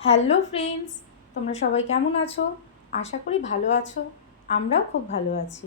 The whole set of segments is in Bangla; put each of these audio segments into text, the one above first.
হ্যালো ফ্রেন্ডস, তোমরা সবাই কেমন আছো? আশা করি ভালো আছো। আমরাও খুব ভালো আছি।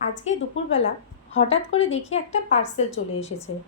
আজকে দুপুরবেলা হঠাৎ করে দেখি একটা পার্সেল চলে এসেছে।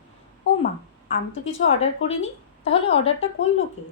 ও মা, আমি তো কিছু অর্ডার করিনি, তাহলে অর্ডারটা করলো কে?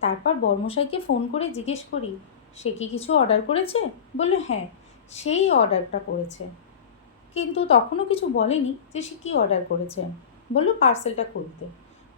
তারপর বর্মশাইকে ফোন করে জিজ্ঞেস করি, সে কি কিছু অর্ডার করেছে? বলল হ্যাঁ, সেই অর্ডারটা করেছে। কিন্তু তখনও কিছু বলেনি যে সে কী অর্ডার করেছে। বলল পার্সেলটা খুলতে।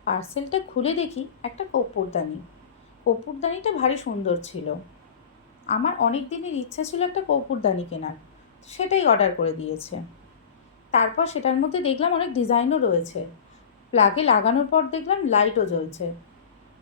পার্সেলটা খুলে দেখি একটা কর্পূরদানি। কর্পূরদানিটা ভারী সুন্দর ছিল। আমার অনেক দিনের ইচ্ছা ছিল একটা কর্পূরদানি কেনার, সেটাই অর্ডার করে দিয়েছে। তারপর সেটার মধ্যে দেখলাম অনেক ডিজাইনও রয়েছে। প্লাগে লাগানোর পর দেখলাম লাইটও জ্বলছে।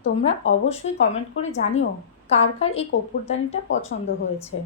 তোমরা অবশ্যই কমেন্ট করে জানিও কার কার এই কর্পূরদানিটা পছন্দ হয়েছে।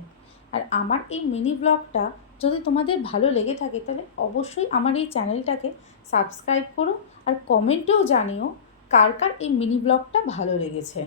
আর আমার এই মিনি ব্লগটা যদি তোমাদের ভালো লেগে থাকে তাহলে অবশ্যই আমার এই চ্যানেলটাকে সাবস্ক্রাইব করো আর কমেন্টেও জানিও কার কার এই মিনি ব্লগটা ভালো লেগেছে।